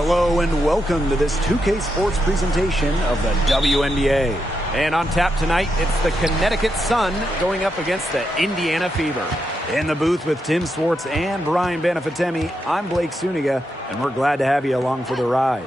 Hello and welcome to this 2K Sports presentation of the WNBA. And on tap tonight, it's the Connecticut Sun going up against the Indiana Fever. In the booth with Tim Swartz and Brian Benefatemi, I'm Blake Suniga, and we're glad to have you along for the ride.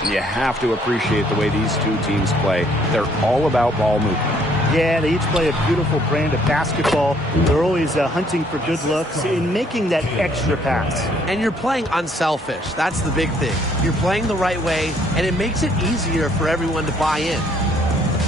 And you have to appreciate the way these two teams play. They're all about ball movement. Yeah, they each play a beautiful brand of basketball. They're always hunting for good looks in making that extra pass. And you're playing unselfish. That's the big thing. You're playing the right way, and it makes it easier for everyone to buy in.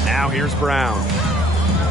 Now here's Brown.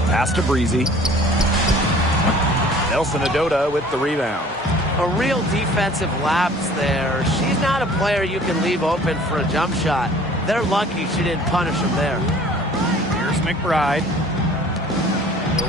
Pass to Breezy. Nelson Adota with the rebound. A real defensive lapse there. She's not a player you can leave open for a jump shot. They're lucky she didn't punish him there. Here's McBride.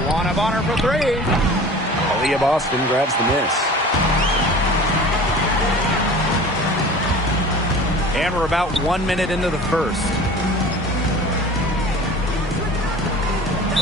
Luana Bonner for three. Aaliyah Boston grabs the miss. And we're about 1 minute into the first.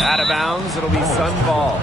Out of bounds, it'll be Sun ball.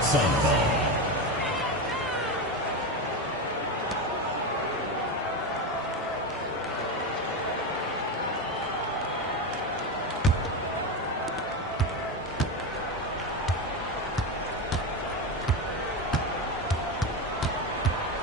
Sun ball.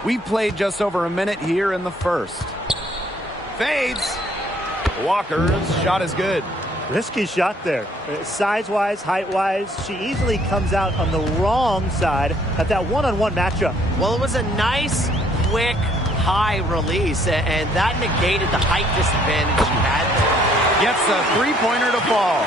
We played just over a minute here in the first. Fades. Walker's shot is good. Risky shot there. Size-wise, height-wise, she easily comes out on the wrong side of that one-on-one matchup. Well, it was a nice, quick, high release, and that negated the height disadvantage she had there. Gets a three-pointer to fall.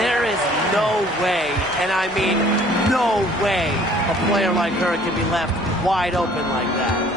There is no way, and I mean no way, a player like her can be left wide open like that.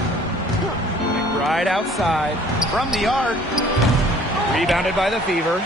McBride outside from the arc. Rebounded by the Fever.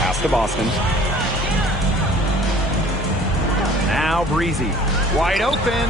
Pass to Boston. Now Breezy. Wide open.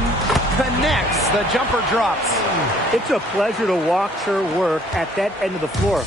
Connects. The jumper drops. It's a pleasure to watch her work at that end of the floor.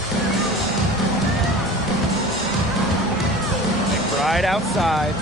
Right outside.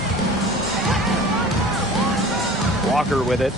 Walker with it.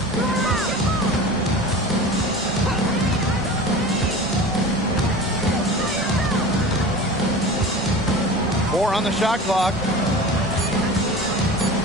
Four on the shot clock.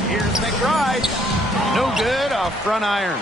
Here's McBride. No good, off front iron.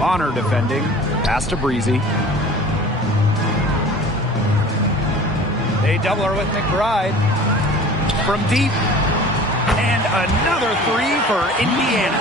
Bonner defending. Pass to Breezy. They double her with McBride. From deep. And another three for Indiana.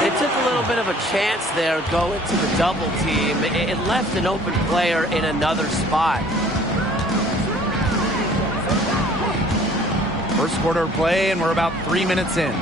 They took a little bit of a chance there going to the double team. It left an open player in another spot. First quarter of play, and we're about 3 minutes in.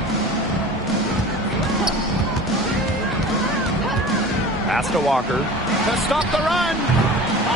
Pass to Walker to stop the run.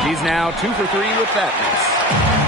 She's now 2 for 3 with that miss.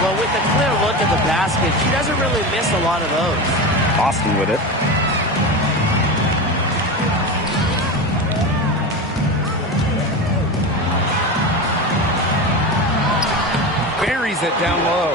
Well, with a clear look at the basket, she doesn't really miss a lot of those. Boston with it. Buries it down low.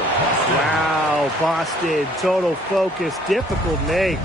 Wow, Boston, total focus, difficult make.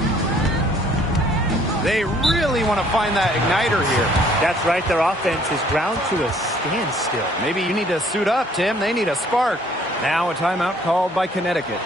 They really want to find that igniter here. That's right, their offense is ground to a standstill. Maybe you need to suit up, Tim. They need a spark. Now a timeout called by Connecticut.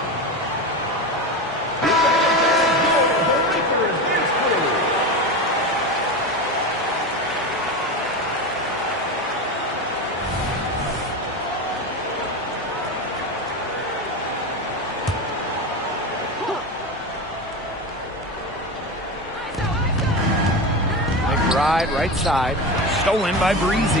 McBride, right side. Stolen by Breezy.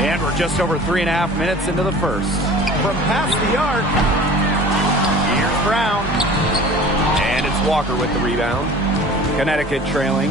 And we're just over 3.5 minutes into the first. From past the arc, here's Brown. And it's Walker with the rebound. Connecticut trailing.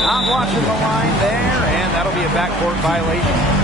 Not watching the line there, and that'll be a backcourt violation.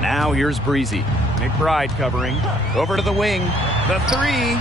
Now here's Breezy. McBride covering. Over to the wing. The three.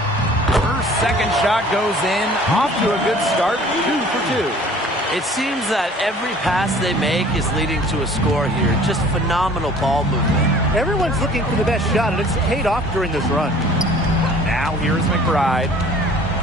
Her second shot goes in. Off to a good start. 2 for 2. It seems that every pass they make is leading to a score here. Just phenomenal ball movement. Everyone's looking for the best shot, and it's paid off during this run. Now here's McBride.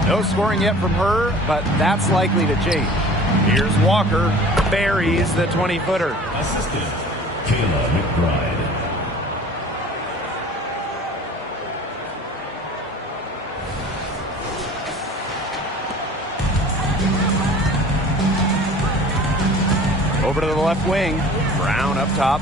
No scoring yet from her, but that's likely to change. Here's Walker. Buries the 20-footer. Assistant, Mikayla McBride. Over to the left wing. Brown up top.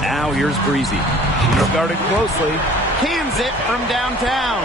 Now here's Breezy. She's guarded closely. Cans it from downtown.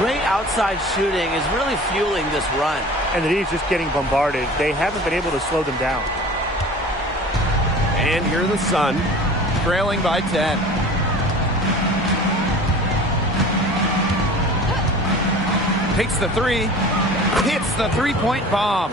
Great outside shooting is really fueling this run. And the D's just getting bombarded. They haven't been able to slow them down. And here the Sun, trailing by 10. Takes the three. Hits the three-point bomb.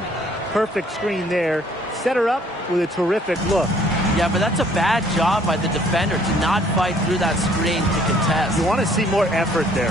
Perfect screen there. Set her up with a terrific look. Yeah, but that's a bad job by the defender to not fight through that screen to contest. You want to see more effort there.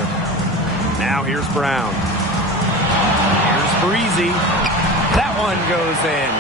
Now here's Brown. Here's Breezy. That one goes in.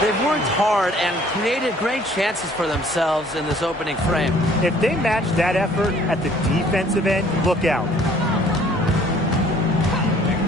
They've worked hard and created great chances for themselves in this opening frame. If they match that effort at the defensive end, look out.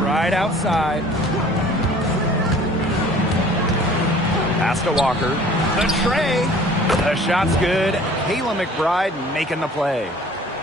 Right outside. Pass to Walker. The tray. The shot's good. Mikayla McBride making the play.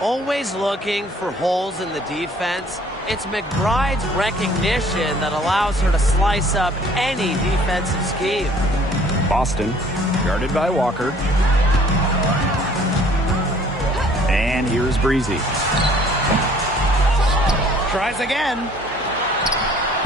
Always looking for holes in the defense. It's McBride's recognition that allows her to slice up any defensive scheme. Boston, guarded by Walker. And here's Breezy. Tries again.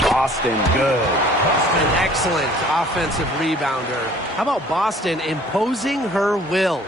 Boston, good. An excellent offensive rebounder. How about Boston imposing her will?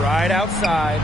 Right outside.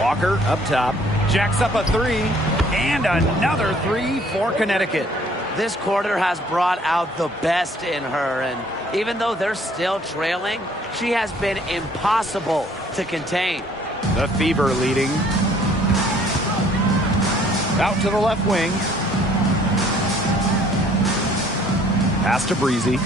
Walker up top. Jacks up a three. And another three for Connecticut. This quarter has brought out the best in her, and even though they're still trailing, she has been impossible to contain. The Fever leading. Out to the left wing. Pass to Breezy.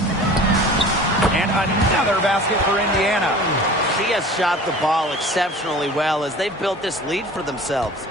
And another basket for Indiana. She has shot the ball exceptionally well as they've built this lead for themselves.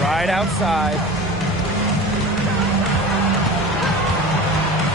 Right outside.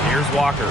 Here's Walker.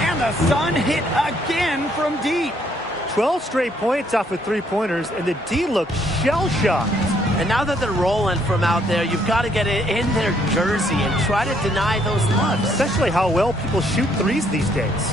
And the Sun hit again from deep. 12 straight points off of three-pointers, and the D looks shell-shocked. And now that they're rolling from out there, you've got to get it in their jersey and try to deny those looks. Especially how well people shoot threes these days.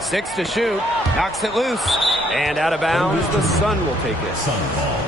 Six to shoot. Knocks it loose. And out of bounds, the Sun will take it. Sun ball.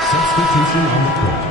Substitution on the court.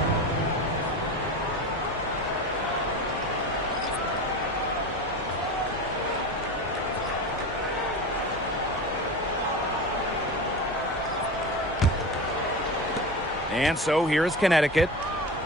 And so here's Connecticut.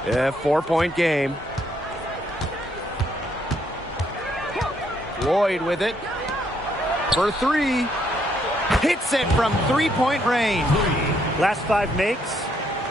A 4-point game. Lloyd with it. For three. Hits it from three-point range. Last five makes.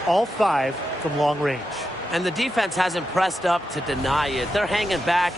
all 5 from long range. And the defense hasn't pressed up to deny it. They're hanging back,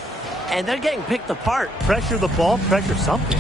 and they're getting picked apart. Pressure the ball, pressure something.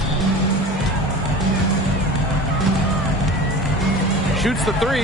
Shoots the 3.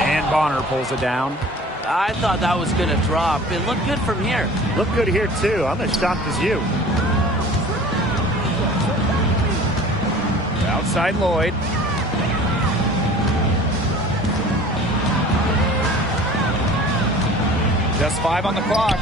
And Bonner pulls it down. I thought that was going to drop. It looked good from here. Looked good here, too. I'm as shocked as you. Outside Lloyd. Just 5 on the clock.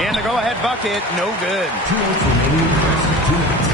And the go-ahead bucket, no good. 2 minutes remaining. 2 minutes.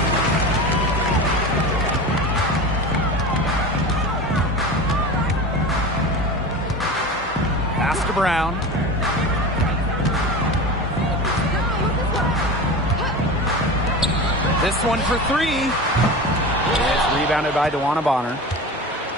Pass to Brown. This one for 3. It's rebounded by DeWanna Bonner.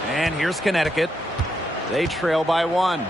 And here's Connecticut. They trail by 1.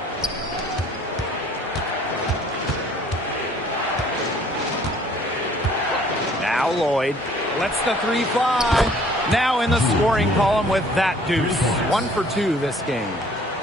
Now Lloyd lets the 3 fly. Now in the scoring column with that deuce. 1 for 2 this game.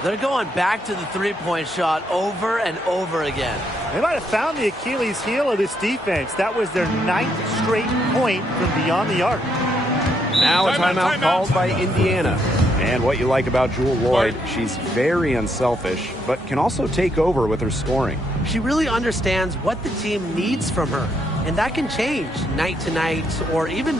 They're going back to the three-point shot over and over again. They might have found the Achilles heel of this defense. That was their 9th straight point from beyond the arc. Now a timeout called by Indiana. And what you like about Jewel Lloyd, she's very unselfish, but can also take over with her scoring. She really understands what the team needs from her. And that can change night to night or even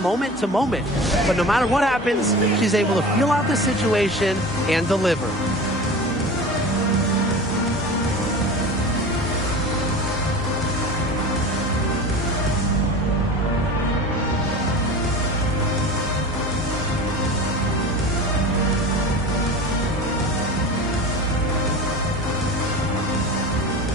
moment to moment. But no matter what happens, she's able to feel out the situation and deliver.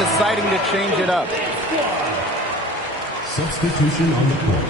Deciding to change it up. Substitution on the court.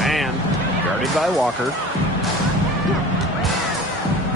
Man, guarded by Walker.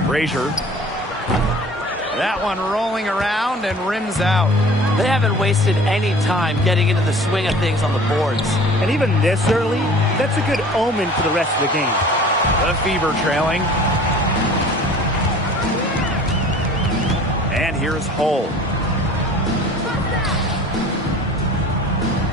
Frazier. That one rolling around and rims out. They haven't wasted any time getting into the swing of things on the boards. And even this early, that's a good omen for the rest of the game. The Fever trailing. And here's Hull.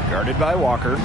Guarded by Walker.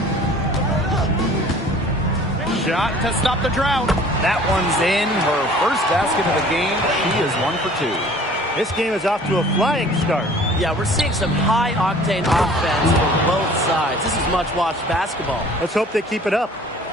Shot to stop the drought. That one's in. Her first basket of the game. She is 1 for 2. This game is off to a flying start. Yeah, we're seeing some high-octane offense from both sides. This is much-watched basketball. Let's hope they keep it up.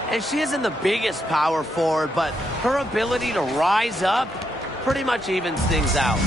And she isn't the biggest power forward, but her ability to rise up pretty much evens things out.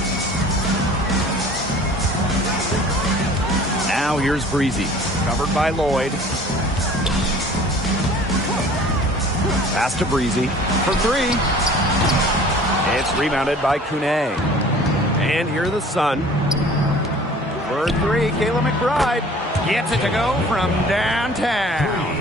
Now here's Breezy. Covered by Lloyd. Pass to Breezy for 3. It's rebounded by Kune. And here the Sun. For 3, Kayla McBride gets it to go from downtown.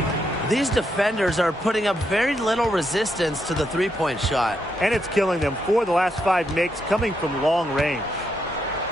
These defenders are putting up very little resistance to the three-point shot. And it's killing them. 4 of the last 5 makes coming from long range.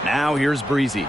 Now here's Breezy.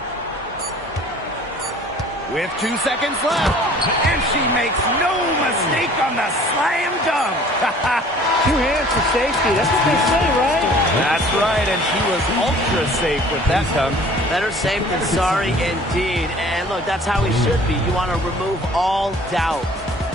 With 2 seconds left. And she makes no mistake on the slam dunk. Two hands for safety. That's what they say, right? That's right, and she was ultra safe with that dunk. Better safe than sorry indeed. And look, that's how he should be. You want to remove all doubt.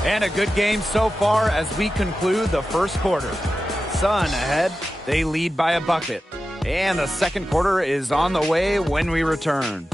And a good game so far as we conclude the first quarter. Sun ahead. They lead by a bucket. And the second quarter is on the way when we return.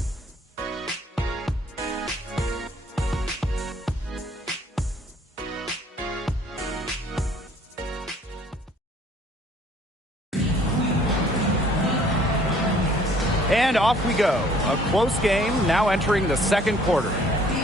And off we go. A close game now entering the second quarter.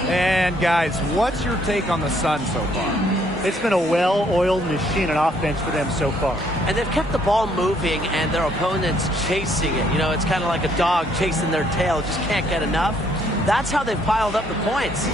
And guys, what's your take on the Sun so far? It's been a well-oiled machine on offense for them so far. And they've kept the ball moving and their opponents chasing it. You know, it's kind of like a dog chasing their tail, just can't get enough. That's how they've piled up the points.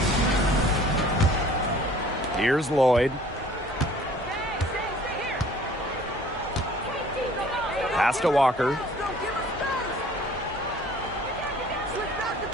Here's Lloyd. Pass to Walker.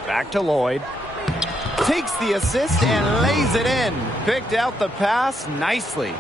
Back to Lloyd. Takes the assist and lays it in. Picked out the pass nicely.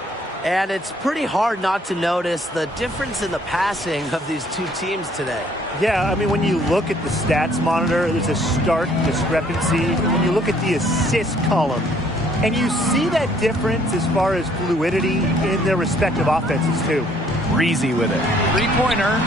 And it's pretty hard not to notice the difference in the passing of these two teams today. Yeah, I mean, when you look at the stats monitor, there's a stark discrepancy. When you look at the assist column, and you see that difference as far as fluidity in their respective offenses, too. Breezy with it. Three-pointer.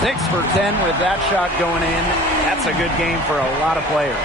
6 for 10 with that shot going in. That's a good game for a lot of players.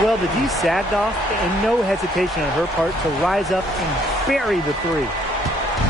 Well, the D sagged off, and no hesitation on her part to rise up and bury the three.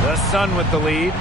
The Sun with the lead.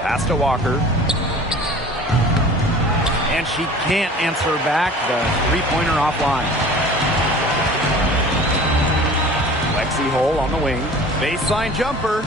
Pass to Walker. And she can't answer back. The three-pointer offline. Lexi Hole on the wing. Baseline jumper.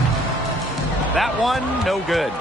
That one, no good.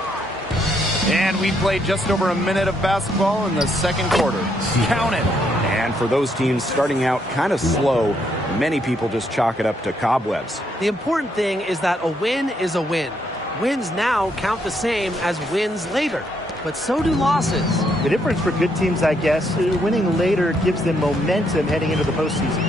And we played just over a minute of basketball in the second quarter. Count it. And for those teams starting out kind of slow, many people just chalk it up to cobwebs. The important thing is that a win is a win. Wins now count the same as wins later, but so do losses. The difference for good teams, I guess, winning later gives them momentum heading into the postseason.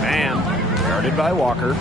Man, guarded by Walker.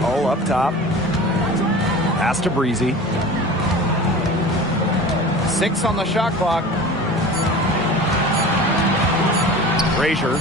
All up top. Pass to Breezy. 6 on the shot clock. Frazier.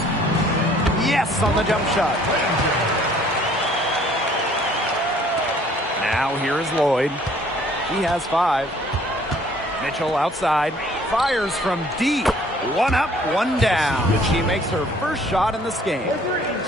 Yes, on the jump shot. Now here is Lloyd. He has 5. Mitchell outside. Fires from deep. One up, one down. And she makes her first shot in this game.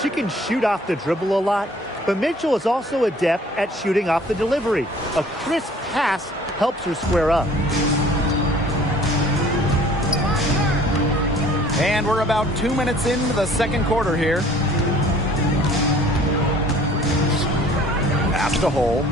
She can shoot off the dribble a lot, but Mitchell is also adept at shooting off the delivery. A crisp pass helps her square up. And we're about 2 minutes into the second quarter here. Pass to Hole.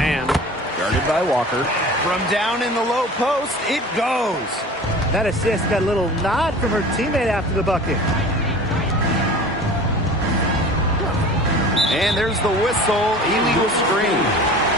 And guarded by Walker. From down in the low post, it goes. That assist got a little nod from her teammate after the bucket. And there's the whistle, illegal screen.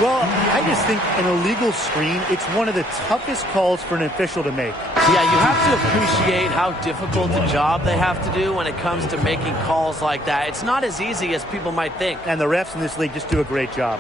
Well, I just think an illegal screen, it's one of the toughest calls for an official to make. Yeah, you have to appreciate how difficult a job they have to do when it comes to making calls like that. It's not as easy as people might think. And the refs in this league just do a great job.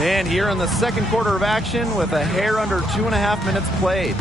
And here in the second quarter of action with a hair under 2.5 minutes played.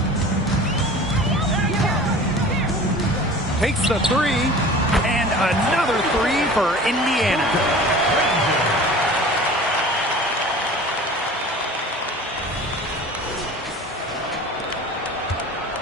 Takes the three, and another three for Indiana.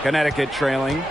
Connecticut trailing.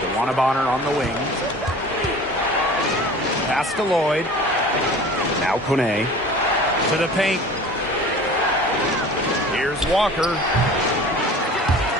DeWanna Bonner on the wing. Pass to Lloyd. Now Kone. To the paint. Here's Walker.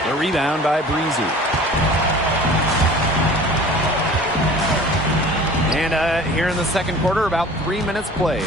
The rebound by Breezy. And here in the second quarter, about 3 minutes played.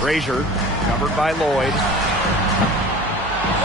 Frazier, covered by Lloyd.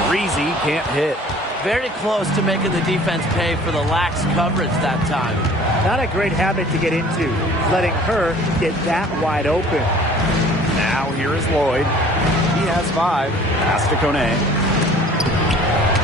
Breezy can't hit. Very close to making the defense pay for the lax coverage that time. Not a great habit to get into, letting her get that wide open. Now here is Lloyd. He has 5. Pass to Kone.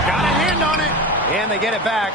Got a hand on it. And they get it back.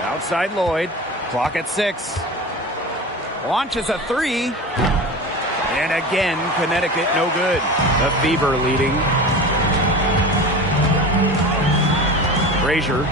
Outside Lloyd. Clock at 6. Launches a 3. And again, Connecticut no good. The Fever leading. Frazier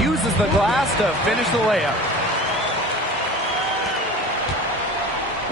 uses the glass to finish the layup.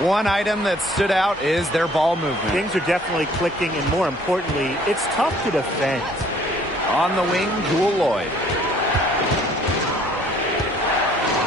One item that stood out is their ball movement. Things are definitely clicking, and more importantly, it's tough to defend. On the wing, Jewel Lloyd.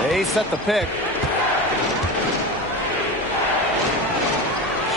They set the pick.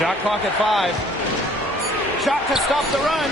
Shot clock at 5. Shot to stop the run.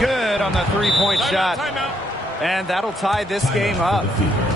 Good on the three-point shot. And that'll tie this game up.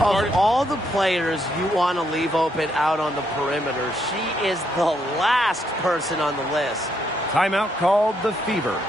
Of all the players you want to leave open out on the perimeter, she is the last person on the list. Timeout called the Fever.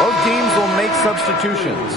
Both teams will make substitutions.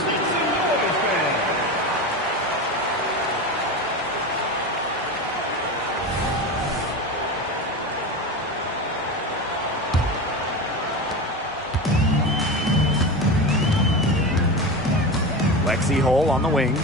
Lexi Hole on the wing.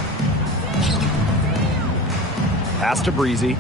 Pass to Breezy.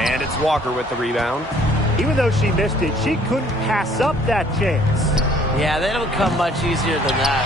And it's Walker with the rebound. Even though she missed it, she couldn't pass up that chance. Yeah, they don't come much easier than that.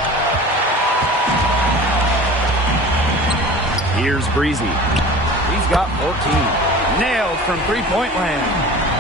Here's Breezy. He's got 14. Nailed from three-point land.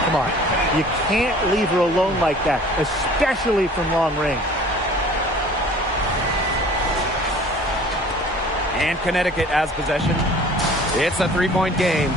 Come on. You can't leave her alone like that, especially from long range. And Connecticut has possession. It's a three-point game.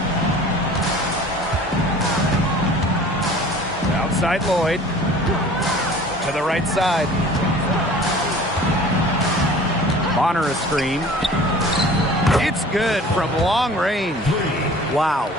Outside Lloyd. To the right side. Bonner a screen. It's good from long range. Wow.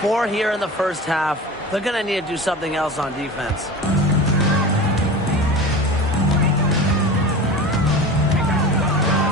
4 here in the first half. They're going to need to do something else on defense.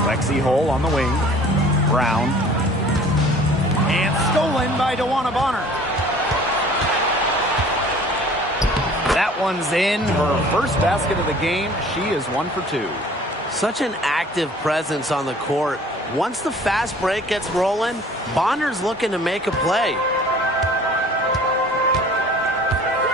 Lexi Hole on the wing. Brown. And stolen by DeWanna Bonner. That one's in. Her first basket of the game. She is 1 for 2. Such an active presence on the court. Once the fast break gets rolling, Bonner's looking to make a play.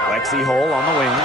Lexi Hole on the wing.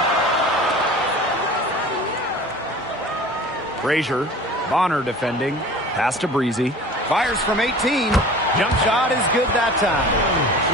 Frazier. Bonner defending. Pass to Breezy. Fires from 18. Jump shot is good that time.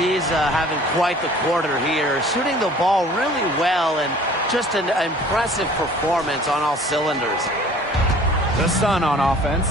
He's having quite the quarter here, shooting the ball really well and just an impressive performance on all cylinders. The Sun on offense.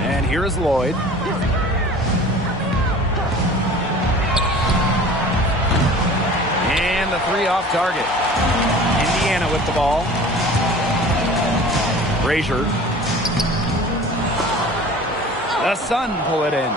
And here is Lloyd. And the 3 off target. Indiana with the ball. Frazier. The Sun pull it in.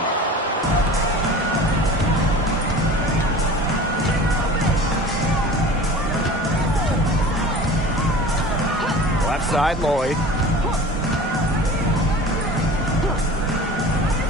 left side, Lloyd.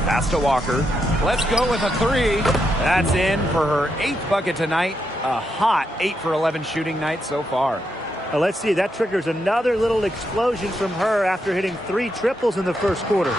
Pass to Walker. Let's go with a three. That's in for her 8th bucket tonight. A hot 8 for 11 shooting night so far. Let's see. That triggers another little explosion from her after hitting 3 triples in the first quarter.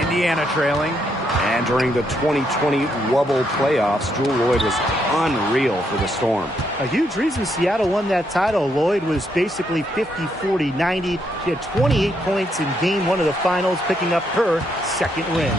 Indiana trailing. And during the 2020 Wubble playoffs, Jewel Lloyd was unreal for the Storm. A huge reason Seattle won that title. Lloyd was basically 50, 40, 90. She had 28 points in game 1 of the finals, picking up her 2nd win.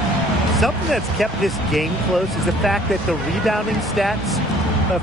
Something that's kept this game close is the fact that the rebounding stats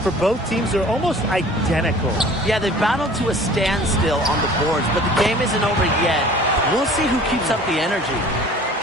for both teams are almost identical. Yeah, they battled to a standstill on the boards, but the game isn't over yet. We'll see who keeps up the energy.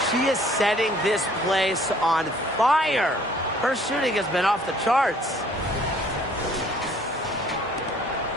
She is setting this place on fire. Her shooting has been off the charts.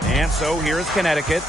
And so here's Connecticut.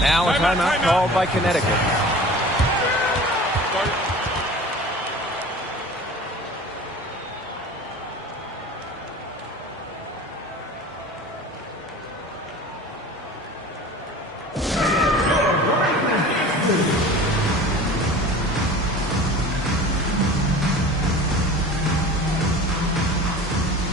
Now a timeout called by Connecticut.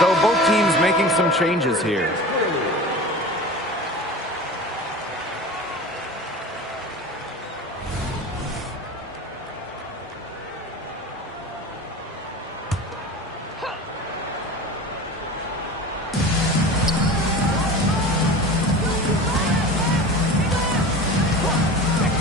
So both teams making some changes here.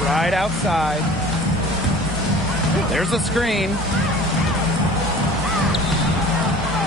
Right outside. There's a screen.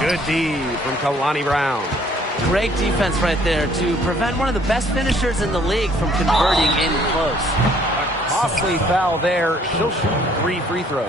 Good D from Kalani Brown. Great defense right there to prevent one of the best finishers in the league from converting in close. A costly foul there. She'll shoot 3 free throws.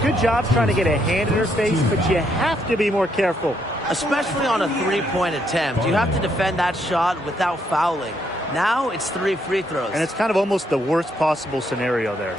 Good job trying to get a hand in her face, but you have to be more careful. Especially on a 3-point attempt. You have to defend that shot without fouling. Now it's 3 free throws. And it's kind of almost the worst possible scenario there.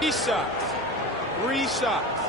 3 shots. 3 shots.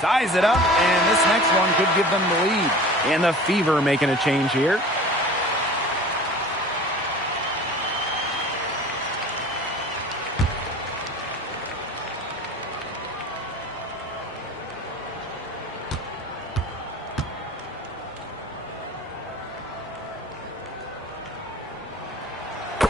Ties it up, and this next one could give them the lead. And the Fever making a change here.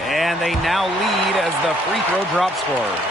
And they now lead as the free throw drop scorer.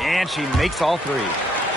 And she makes all 3.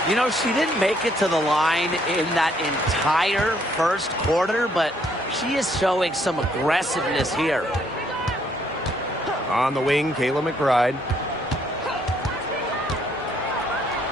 You know, she didn't make it to the line in that entire first quarter, but she is showing some aggressiveness here. On the wing, Kayla McBride.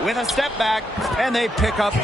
With a step back, and they pick up 2.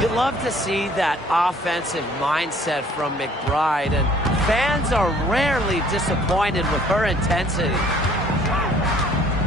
You love to see that offensive mindset from McBride, and fans are rarely disappointed with her intensity.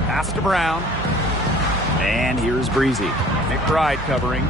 Pass to Brown. And here's Breezy. McBride covering.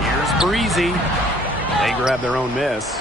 Here's Breezy. They grab their own miss.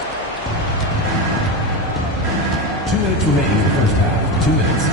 2 minutes remaining in the first half. 2 minutes.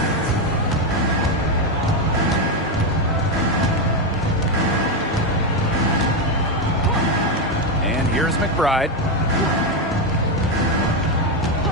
And here's McBride.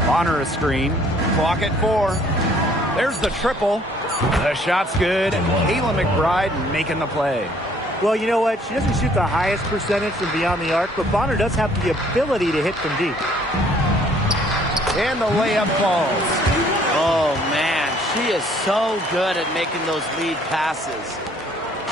Bonner a screen. Clock at 4. There's the triple. The shot's good. Mikayla McBride making the play. Well, you know what? She doesn't shoot the highest percentage from beyond the arc, but Bonner does have the ability to hit from deep. And the layup falls. Oh, man. She is so good at making those lead passes.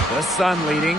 The Sun leading.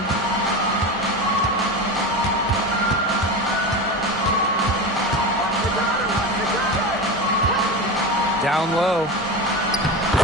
Down low.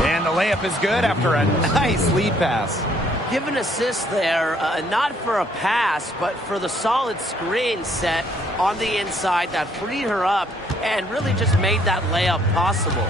And the layup is good after a nice lead pass. Give an assist there, not for a pass, but for the solid screen set on the inside that freed her up and really just made that layup possible.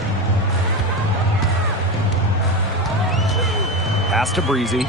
Pass to Breezy.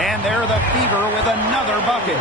And there the Fever with another bucket.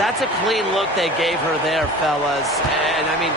That's a clean look they gave her there, fellas. And, I mean,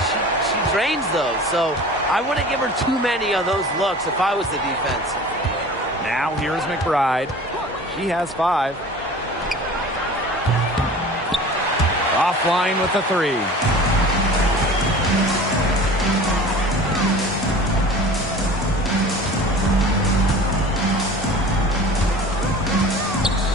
she drains those, so I wouldn't give her too many of those looks if I was the defense. Now here's McBride. She has 5. Offline with the 3.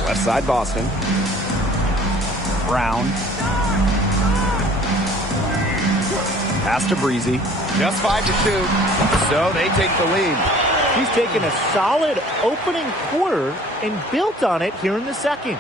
Left side Boston. Brown. Pass to Breezy. Just 5 to shoot. So they take the lead. He's taken a solid opening quarter and built on it here in the second.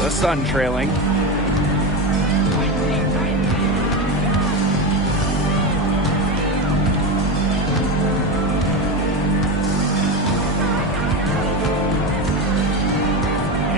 The Sun trailing.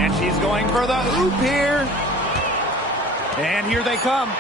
And she's going for the hoop here. And here they come.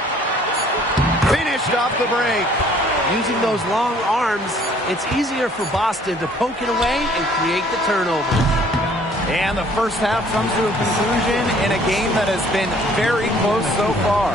Finished off the break. Using those long arms, it's easier for Boston to poke it away and create the turnover. And the first half comes to a conclusion in a game that has been very close so far.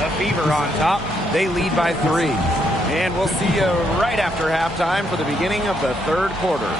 The Fever on top. They lead by 3. And we'll see you right after halftime for the beginning of the third quarter.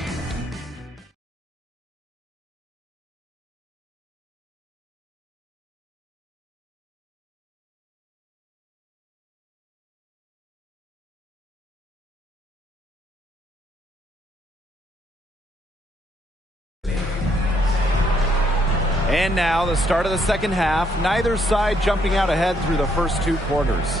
And now the start of the second half. Neither side jumping out ahead through the first 2 quarters.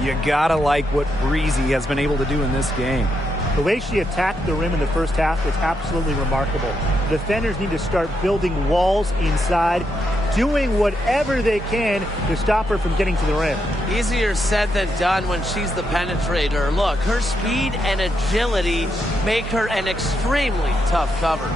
You gotta like what Breezy has been able to do in this game. The way she attacked the rim in the first half was absolutely remarkable. The defenders need to start building walls inside, doing whatever they can to stop her from getting to the rim. Easier said than done when she's the penetrator. Look, her speed and agility make her an extremely tough cover.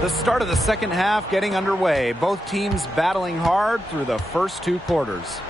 The start of the second half getting underway. Both teams battling hard through the first 2 quarters.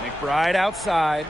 McBride outside.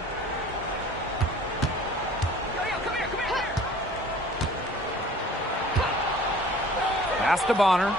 Pass to Bonner.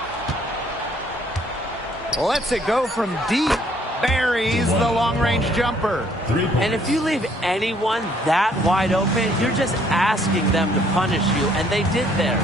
Lets it go from deep. buries the long-range jumper. And if you leave anyone that wide open, you're just asking them to punish you, and they did there.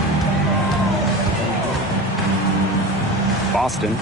Boston,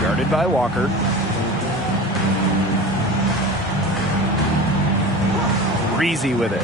guarded by Walker. Breezy with it.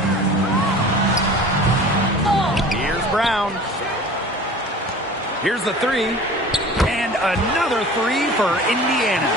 Here's Brown. Here's the three. And another three for Indiana.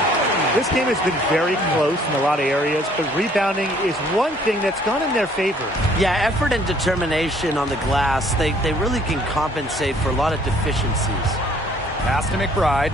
This game has been very close in a lot of areas, but rebounding is one thing that's gone in their favor. Yeah, effort and determination on the glass, they really can compensate for a lot of deficiencies. Pass to McBride.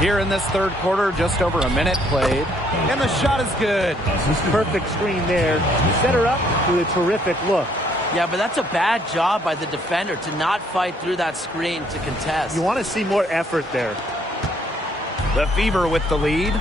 Here in this third quarter, just over a minute played. And the shot is good. Perfect screen there. Set her up with a terrific look. Yeah, but that's a bad job by the defender to not fight through that screen to contest. You want to see more effort there. The Fever with the lead.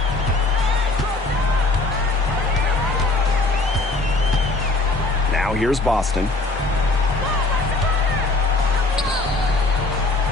Now here's Boston.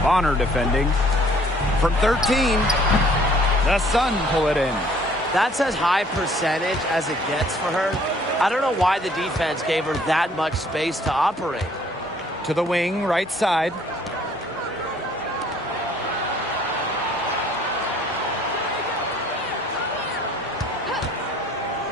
Bonner defending. From 13, the Sun pull it in. That's as high percentage as it gets for her. I don't know why the defense gave her that much space to operate. To the wing, right side.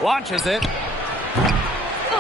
Launches it.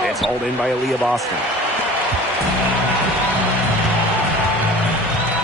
It's hauled in by Aaliyah Boston.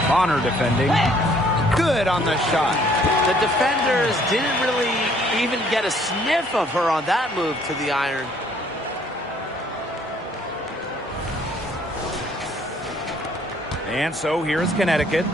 Bonner defending. Good on the shot. The defenders didn't really even get a sniff of her on that move to the iron. And so here's Connecticut.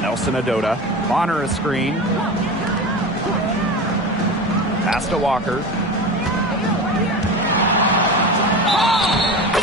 Nelson Adota. Bonner a screen. Pass to Walker.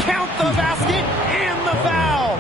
Count the basket and the foul.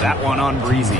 That one on Breezy.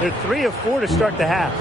They're 3 of 4 to start the half.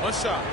One shot.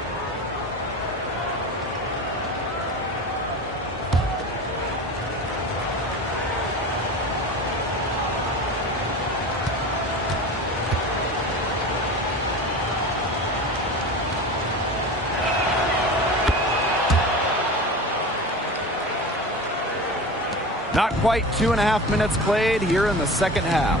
Not quite 2.5 minutes played here in the second half.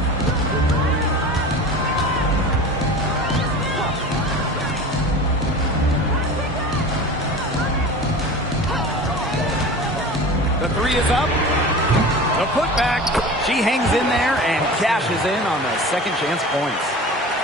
The three is up. The putback. She hangs in there and cashes in on the second chance points.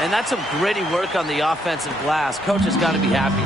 And that's some gritty work on the offensive glass. Coach has got to be happy.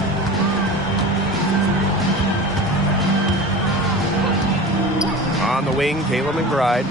On the wing, Kayla McBride.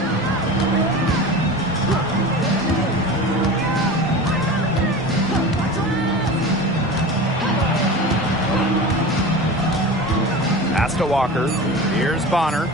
Pass to Walker. Here's Bonner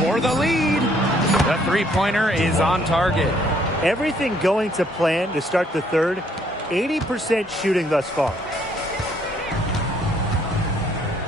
for the lead. The three-pointer is on target. Everything going to plan to start the third. 80% shooting thus far.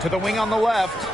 To the wing on the left.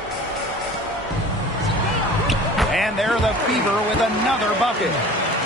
And there the Fever with another bucket.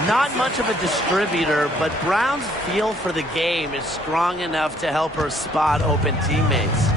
Not much of a distributor, but Brown's feel for the game is strong enough to help her spot open teammates.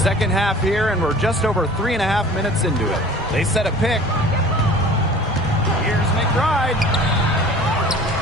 Second half here, and we're just over 3.5 minutes into it. They set a pick. Here's McBride.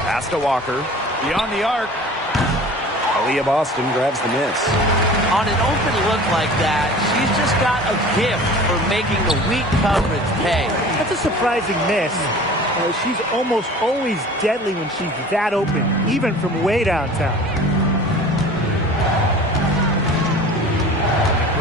Pass to Walker. Beyond the arc. Aaliyah Boston grabs the miss. On an open look like that, she's just got a gift for making the weak coverage pay. That's a surprising miss. She's almost always deadly when she's that open, even from way downtown.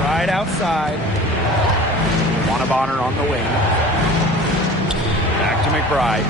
Right outside. Juana Bonner on the wing. Back to McBride.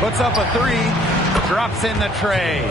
Puts up a three. Drops in the tray.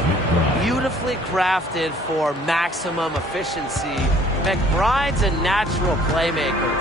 Beautifully crafted for maximum efficiency. McBride's a natural playmaker.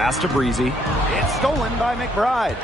Pass to Breezy. It's stolen by McBride.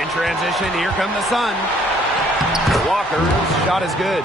In transition, here come the Sun. Walker's shot is good.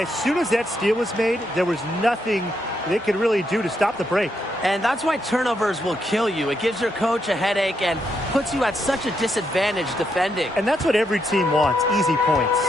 As soon as that steal was made, there was nothing they could really do to stop the break. And that's why turnovers will kill you. It gives your coach a headache and puts you at such a disadvantage defending. And that's what every team wants, easy points.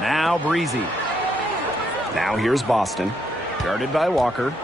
Now Breezy. Now here's Boston. Guarded by Walker.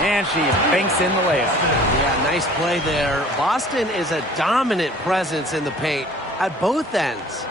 And she banks in the layup. Yeah, nice play there. Boston is a dominant presence in the paint at both ends.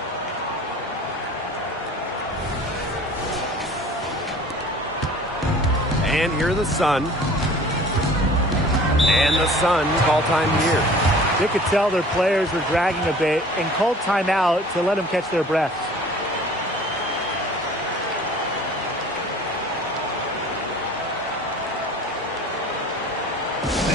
And here are the Sun. And the Sun call time here. They could tell their players were dragging a bit and called timeout to let them catch their breaths.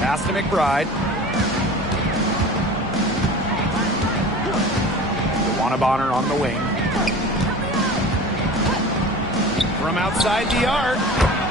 Pass to McBride. Bonner on the wing. From outside the arc.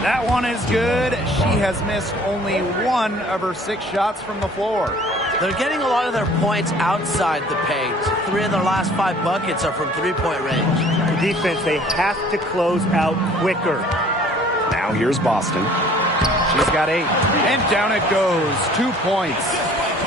That one is good. She has missed only 1 of her 6 shots from the floor. They're getting a lot of their points outside the paint. 3 of their last 5 buckets are from three-point range. The defense, they have to close out quicker. Now here's Boston. She's got 8. And down it goes. 2 points.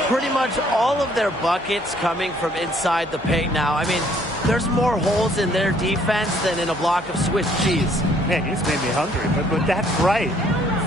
Pretty much all of their buckets coming from inside the paint now. I mean, there's more holes in their defense than in a block of Swiss cheese. Man, you just made me hungry, but that's right.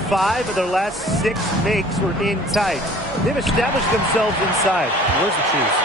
5 of their last 6 makes were inside. They've established themselves inside. Where's the cheese?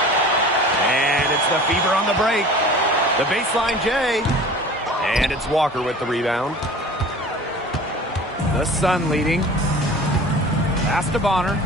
And it's the Fever on the break. The baseline J. And it's Walker with the rebound. The Sun leading. Pass to Bonner.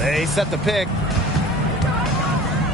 They set the pick.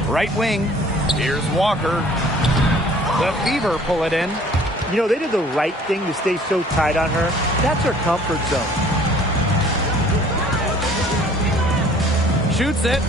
Right wing. Here's Walker. The Fever pull it in. You know, they did the right thing to stay so tight on her. That's her comfort zone. Shoots it.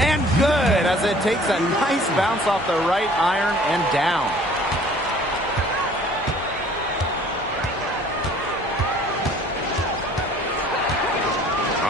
And good as it takes a nice bounce off the right iron and down.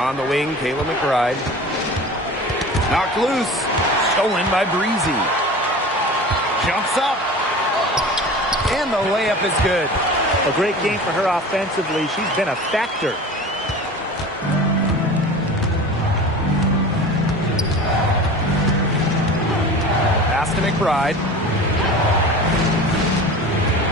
On the wing, Mikayla McBride. Knocked loose. Stolen by Breezy. Jumps up. And the layup is good. A great game for her offensively. She's been a factor. Pass to McBride.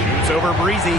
Shoots over Breezy.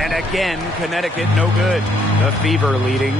And again, Connecticut no good. The Fever leading.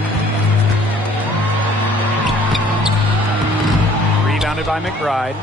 Rebounded by McBride.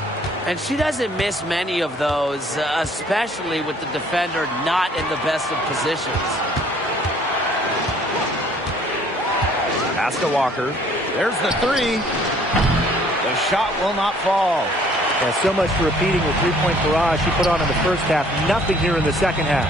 And she doesn't miss many of those, especially with the defender not in the best of positions. Pass to Walker. There's the three. The shot will not fall. Yeah, so much for repeating the three-point barrage she put on in the first half. Nothing here in the second half.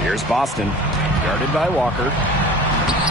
Here's Boston. Guarded by Walker.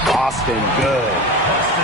Boston, good.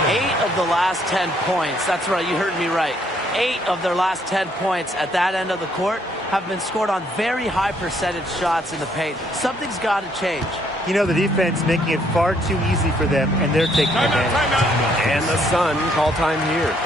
8 of the last 10 points. That's right, you heard me right. 8 of their last 10 points at that end of the court have been scored on very high percentage shots in the paint. Something's got to change. You know, the defense making it far too easy for them, and they're taking advantage. And the Sun call time here.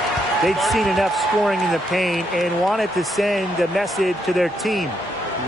They'd seen enough scoring in the paint and wanted to send a message to their team.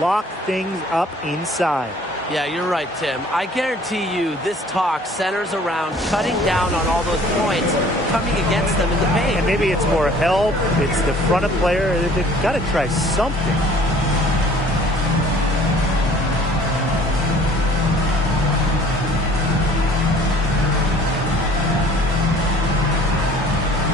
Lock things up inside. Yeah, you're right, Tim. I guarantee you this talk centers around cutting down on all those points coming against them in the paint. And maybe it's more help. It's the front of player. They've got to try something.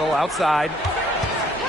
Outside.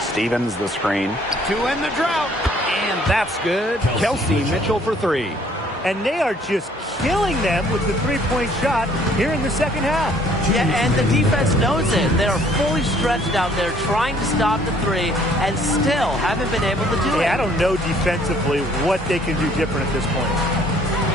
Stevens the screen to end the drought, and that's good. Kelsey Mitchell for three. And they are just killing them with the three-point shot here in the second half. Yeah, and the defense knows it. They are fully stretched out there trying to stop the three and still haven't been able to do it. I don't know defensively what they can do different at this point.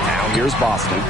Now here's Boston.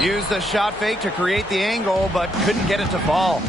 Used the shot fake to create the angle, but couldn't get it to fall.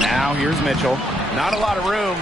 Now here's Mitchell. Not a lot of room.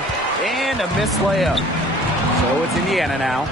And a missed layup. So it's Indiana now.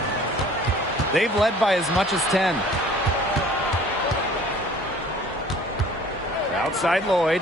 They've led by as much as 10. Outside Lloyd.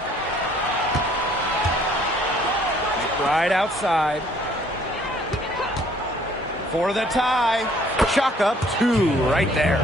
McBride outside. For the tie. Chalk up 2 right there.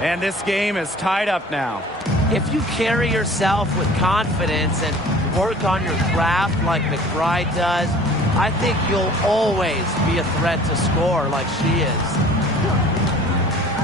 And this game is tied up now. If you carry yourself with confidence and work on your craft like McBride does, I think you'll always be a threat to score like she is.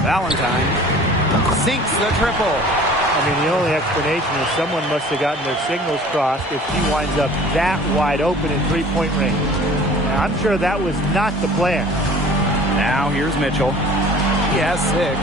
Valentine sinks the triple. I mean, the only explanation is someone must have gotten their signals crossed if she winds up that wide open in three-point range. Now, I'm sure that was not the plan. Now here's Mitchell. He has 6.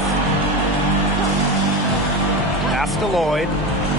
Pass to Lloyd.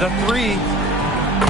The 3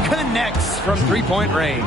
connects from three-point range.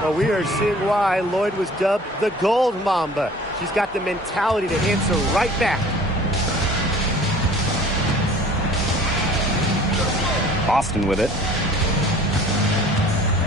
Well, we are seeing why Lloyd was dubbed the Gold Mamba. She's got the mentality to answer right back. Boston with it.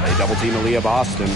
They double team Aaliyah Boston.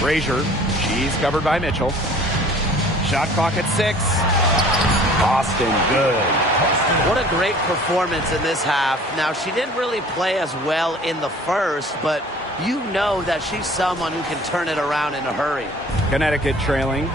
Frazier. She's covered by Mitchell. Shot clock at 6. Boston, good. What a great performance in this half. Now, she didn't really play as well in the first, but you know that she's someone who can turn it around in a hurry. Connecticut trailing.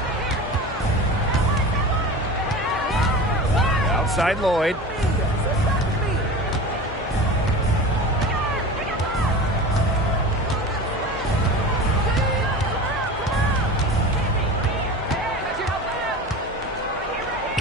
Outside Lloyd.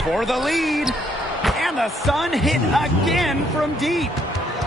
For the lead. And the Sun hit again from deep.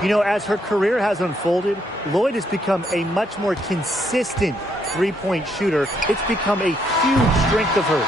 You know, as her career has unfolded, Lloyd has become a much more consistent three-point shooter. It's become a huge strength of hers.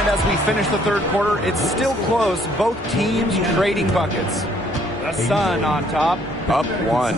And And as we finish the third quarter, it's still close. Both teams trading buckets. The Sun on top, up 1.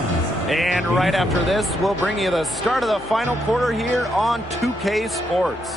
And right after this, we'll bring you the start of the final quarter here on 2K Sports.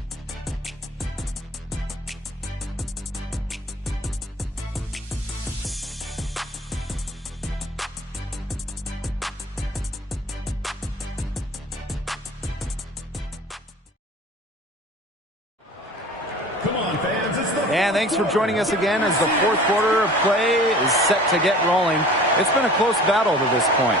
And thanks for joining us again as the fourth quarter of play is set to get rolling. It's been a close battle to this point.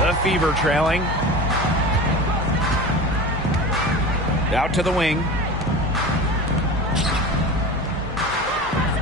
The Fever trailing. Out to the wing.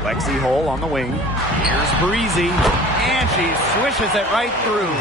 Lexi Hole on the wing. Here's Breezy. And she swishes it right through.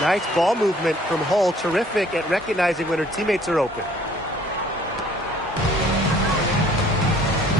Nice ball movement from Hull. Terrific at recognizing when her teammates are open.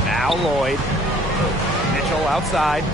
Now Lloyd. Mitchell outside.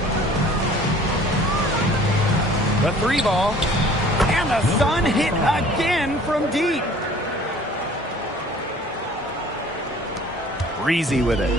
The 3 ball. And the Sun hit again from deep. Breezy with it.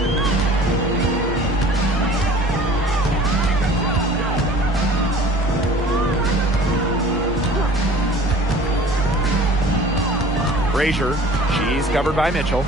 Frazier, she's covered by Mitchell.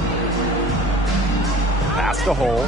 Pass to Hole.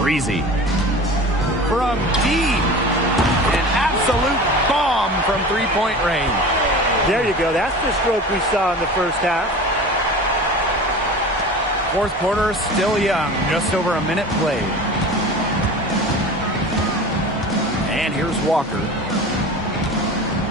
Breezy. From deep. An absolute bomb from three-point range. There you go. That's the stroke we saw in the first half. Fourth quarter still young. Just over a minute played. And here's Walker.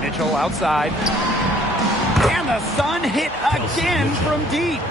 Mitchell outside. And the Sun hit again from deep.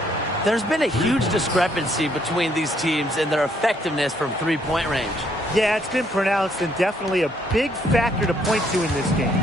There's been a huge discrepancy between these teams in their effectiveness from three-point range. Yeah, it's been pronounced and definitely a big factor to point to in this game.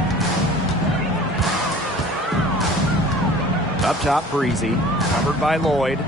Up top, Breezy. Covered by Lloyd.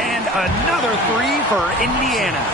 And another 3 for Indiana.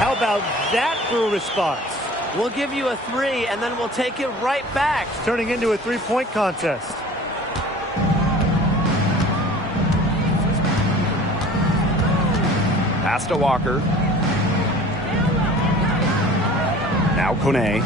How about that for a response? We'll give you a 3, and then we'll take it right back. It's turning into a three-point contest. Pass to Walker. Now Kone.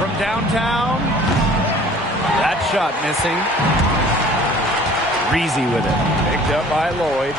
From downtown. That shot missing. Breezy with it. Picked up by Lloyd.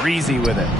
Breezy with it.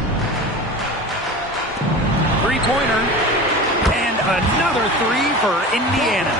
Three-pointer. And another 3 for Indiana.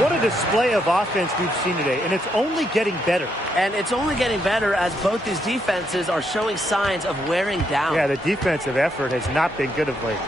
What a display of offense we've seen today, and it's only getting better. And it's only getting better as both these defenses are showing signs of wearing down. Yeah, the defensive effort has not been good of late.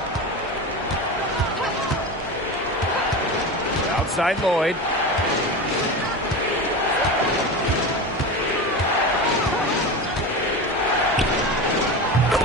Outside Lloyd.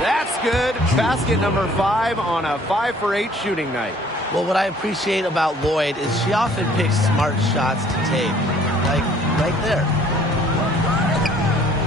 That's good. Basket number 5 on a 5 for 8 shooting night. Well, what I appreciate about Lloyd is she often picks smart shots to take. Like right there.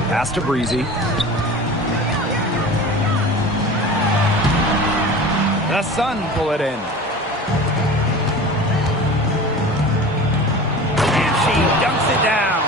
Pass to Breezy. The Sun pull it in. And she dunks it down.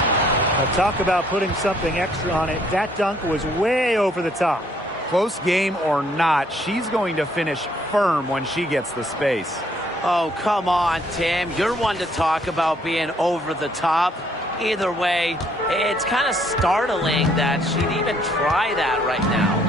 Now talk about putting something extra on it. That dunk was way over the top. Close game or not, she's going to finish firm when she gets the space. Oh, come on, Tim. You're one to talk about being over the top. Either way, it's kind of startling that she'd even try that right now.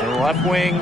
To the left wing.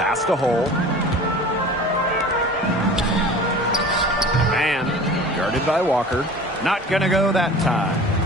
Pass to Hole. Man, guarded by Walker. Not going to go that time.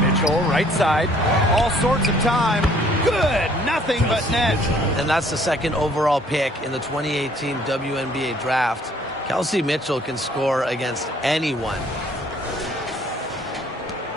Mitchell, right side. All sorts of time. Good. Nothing but net. And that's the second overall pick in the 2018 WNBA draft. Kelsey Mitchell can score against anyone.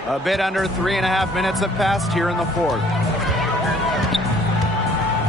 A bit under 3.5 minutes have passed here in the fourth.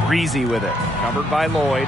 Breezy with it. Covered by Lloyd.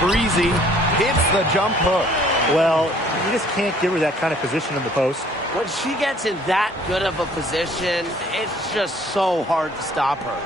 Breezy hits the jump hook. Well, you just can't give her that kind of position in the post. When she gets in that good of a position, it's just so hard to stop her.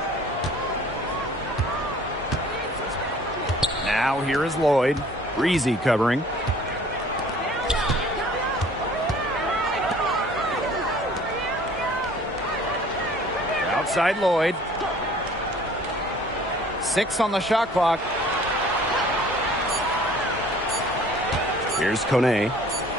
Now here is Lloyd. Breezy covering. Outside Lloyd. 6 on the shot clock. Here's Kone.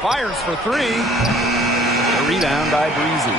Fires for 3. A rebound by Breezy.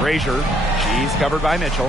Frazier. She's covered by Mitchell.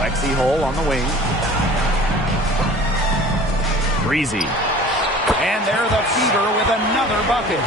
Lexi Hull on the wing. Breezy. And they're the Fever with another bucket.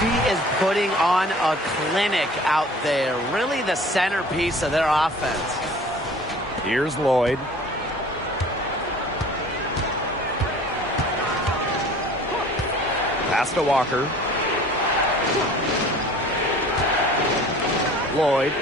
She is putting on a clinic out there. Really the centerpiece of their offense. Here's Lloyd. Pass to Walker. Lloyd.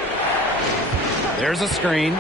There's a screen.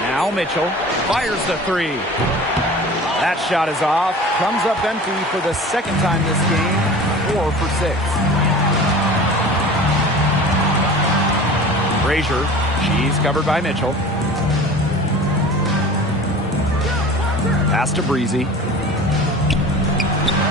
Now Mitchell fires the 3. That shot is off. Comes up empty for the second time this game. 4 for 6. Frazier. She's covered by Mitchell. Pass to Breezy.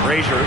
Frazier.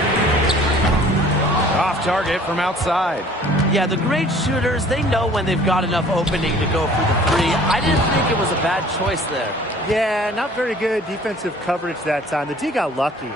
Off target from outside. Yeah, the great shooters, they know when they've got enough opening to go for the 3. I didn't think it was a bad choice there. Yeah, not very good defensive coverage that time. The D got lucky.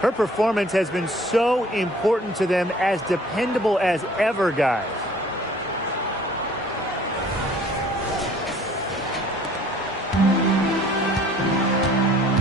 Her performance has been so important to them, as dependable as ever, guys.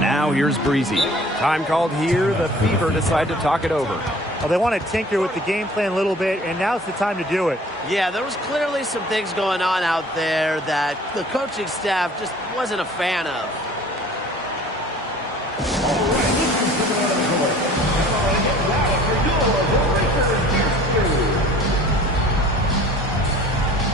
Now here's Breezy. Time called here. The Fever decide to talk it over. Well, they want to tinker with the game plan a little bit, and now's the time to do it. Yeah, there was clearly some things going on out there that the coaching staff just wasn't a fan of.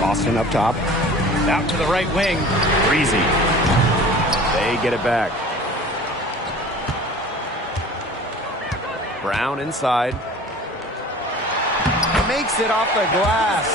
Boston up top. Out to the right wing. Breezy. They get it back. Brown inside. Makes it off the glass.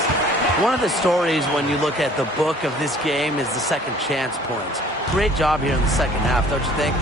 One of the stories when you look at the book of this game is the second chance points. Great job here in the second half, don't you think?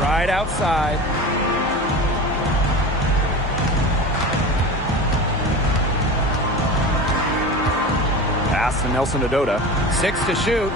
Right outside. Pass to Nelson Adota. 6 to shoot.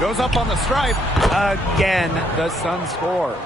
Goes up on the stripe. Again, the Suns score.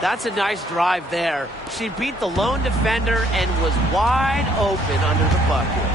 That's a nice drive there. She beat the lone defender and was wide open under the bucket.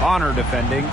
Bonner defending.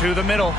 To the middle.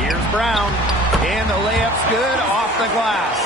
Here's Brown. And the layup's good off the glass.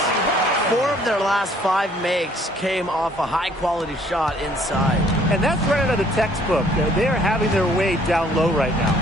4 of their last 5 makes came off a high-quality shot inside. And that's right out of the textbook. They are having their way down low right now.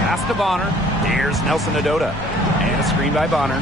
Pass to Bonner. Here's Nelson Adota. And a screen by Bonner.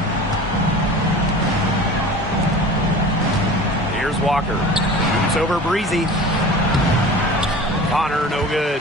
Here's Walker. Shoots over Breezy. Bonner, no good.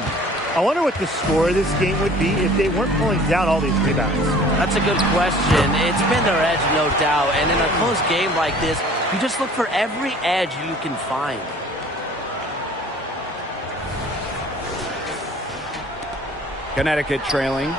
I wonder what the score of this game would be if they weren't pulling down all these rebounds. That's a good question. It's been their edge, no doubt. And in a close game like this, you just look for every edge you can find. Connecticut trailing.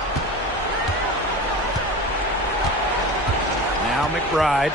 Now McBride.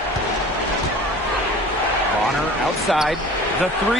Bonner outside. The 3,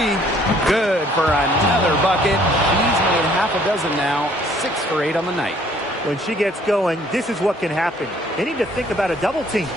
good for another bucket. She's made half a dozen now, 6 for 8 on the night. When she gets going, this is what can happen. They need to think about a double team.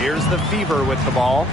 Here's the Fever with the ball.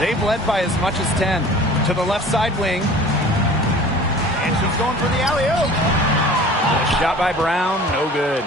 They've led by as much as 10. To the left side wing. And she's going for the alley-oop. A shot by Brown, no good.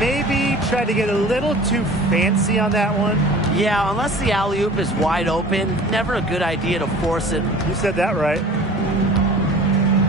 Maybe tried to get a little too fancy on that one. Yeah, unless the alley-oop is wide open, never a good idea to force it. You said that right.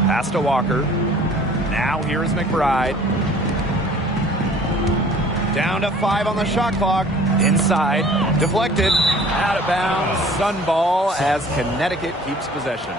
Pass to Walker. Now here's McBride. Down to 5 on the shot clock. Inside. Deflected. Out of bounds. Sun ball as Connecticut keeps possession.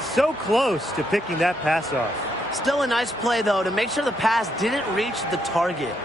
So close to picking that pass off. Still a nice play, though, to make sure the pass didn't reach the target.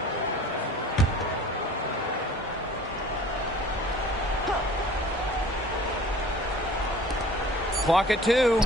Clock at 2.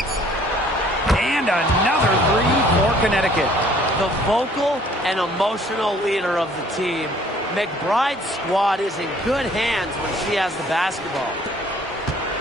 And another 3 for Connecticut. The vocal and emotional leader of the team. McBride's squad is in good hands when she has the basketball.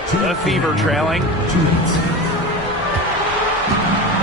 The Fever trailing.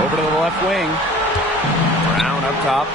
Over to the left wing. Brown up top.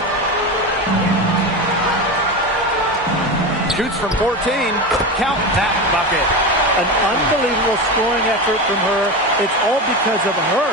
Shoots from 14. Count that bucket. An unbelievable scoring effort from her. It's all because of her.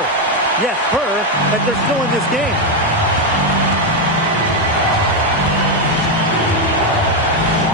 Yes, her, that they're still in this game.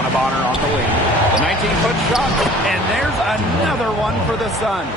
Bonner on the wing. The 19-foot shot, and there's another one for the Sun.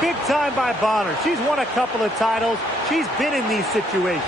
Big time by Bonner. She's won a couple of titles. She's been in these situations.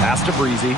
Pass to Breezy.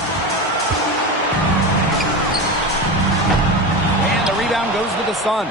And the rebound goes to the Sun.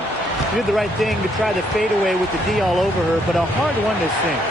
She did the right thing to try the fadeaway with the D all over her, but a hard one to sink.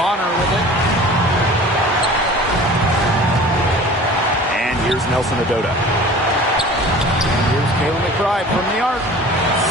Bonner with it. And here's Nelson Adota. And here's Mikayla McBride from the arc.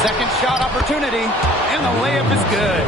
Second shot opportunity, and the layup is good.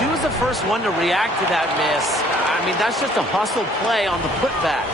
She was the first one to react to that miss. I mean, that's just a hustle play on the putback.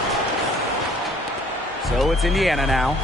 So it's Indiana now.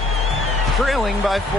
Trailing by 4.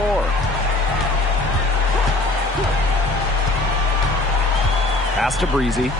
Pass to Breezy.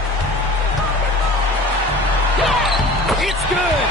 It's good!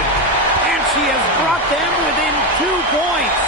And she has brought them within 2 points.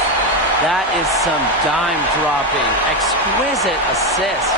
That is some dime dropping. Exquisite assist.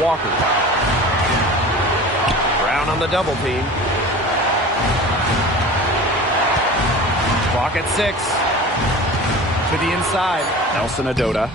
Walker. Brown on the double team. Clock at 6. To the inside. Nelson Adota.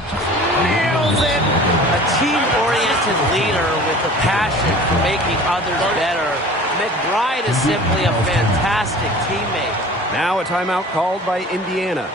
Nails it! A team-oriented leader with a passion for making others better. McBride is simply a fantastic teammate. Now a timeout called by Indiana.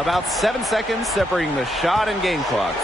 About 7 seconds separating the shot and game clocks.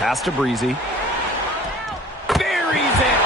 Pass to Breezy. Buries it!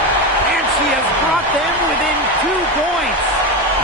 And she has brought them within 2 points.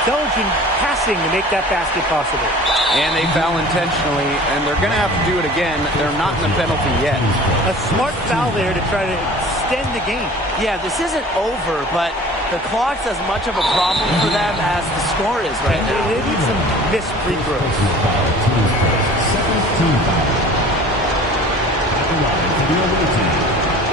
Intelligent passing to make that basket possible. And they foul intentionally, and they're going to have to do it again. They're not in the penalty yet. A smart foul there to try to extend the game. Yeah, this isn't over, but the clock's as much of a problem for them as the score is right now. They need some missed free throws.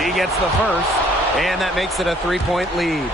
He gets the first, and that makes it a 3-point lead.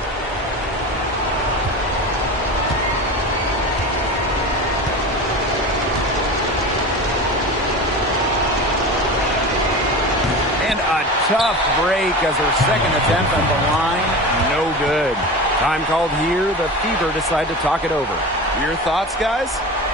And a tough break as her second attempt at the line. No good. Time called here. The Fever decide to talk it over. Your thoughts, guys?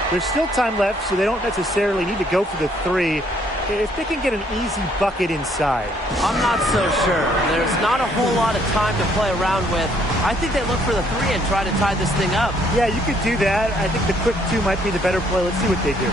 There's still time left, so they don't necessarily need to go for the three if they can get an easy bucket inside. I'm not so sure. There's not a whole lot of time to play around with. I think they look for the three and try to tie this thing up. Yeah, you could do that. I think the quick two might be the better play. Let's see what they do.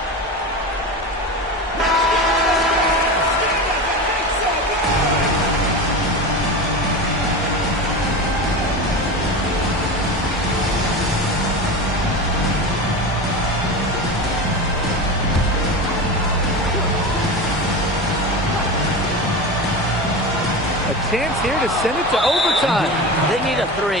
Chance here to send it to overtime. They need a three.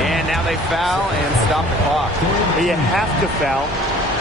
And now they foul and stop the clock. You have to foul,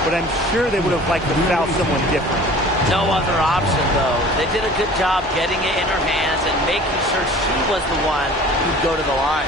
but I'm sure they would have liked to foul someone different. No other option, though. They did a good job getting it in her hands and making sure she was the one who'd go to the line.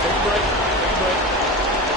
Take a break. Take a break.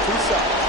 2 shots.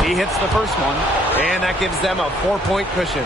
He hits the first one, and that gives them a 4-point cushion.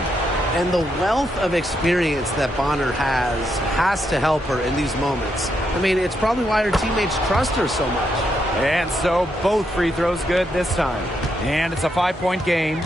And the wealth of experience that Bonner has to help her in these moments. I mean, it's probably why her teammates trust her so much. And so both free throws good this time. And it's a 5-point game.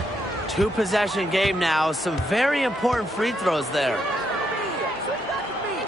2-possession game now. Some very important free throws there.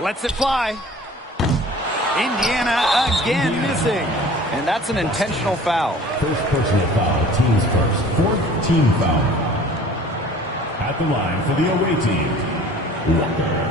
Lets it fly. Indiana again missing. And that's an intentional foul. First personal foul, teams first. 4th team foul. At the line for the away team, Walker.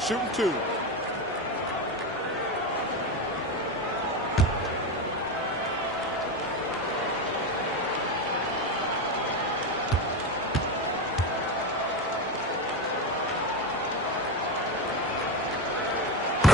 Shooting 2.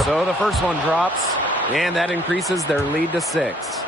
So the first one drops, and that increases their lead to 6.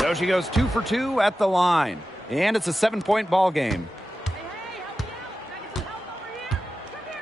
So she goes 2 for 2 at the line, and it's a 7-point ball game. Hey, help me out. Can I get some help over here?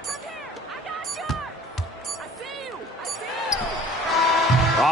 Come here. I got you.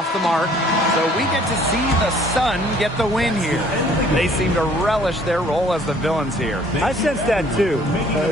off the mark. So we get to see the Sun get the win here. They seem to relish their role as the villains here. I sense that too.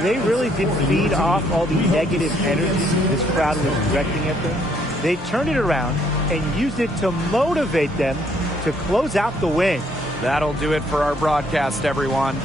They really did feed off all the negative energy this crowd was directing at them. They turned it around and used it to motivate them to close out the win. That'll do it for our broadcast, everyone.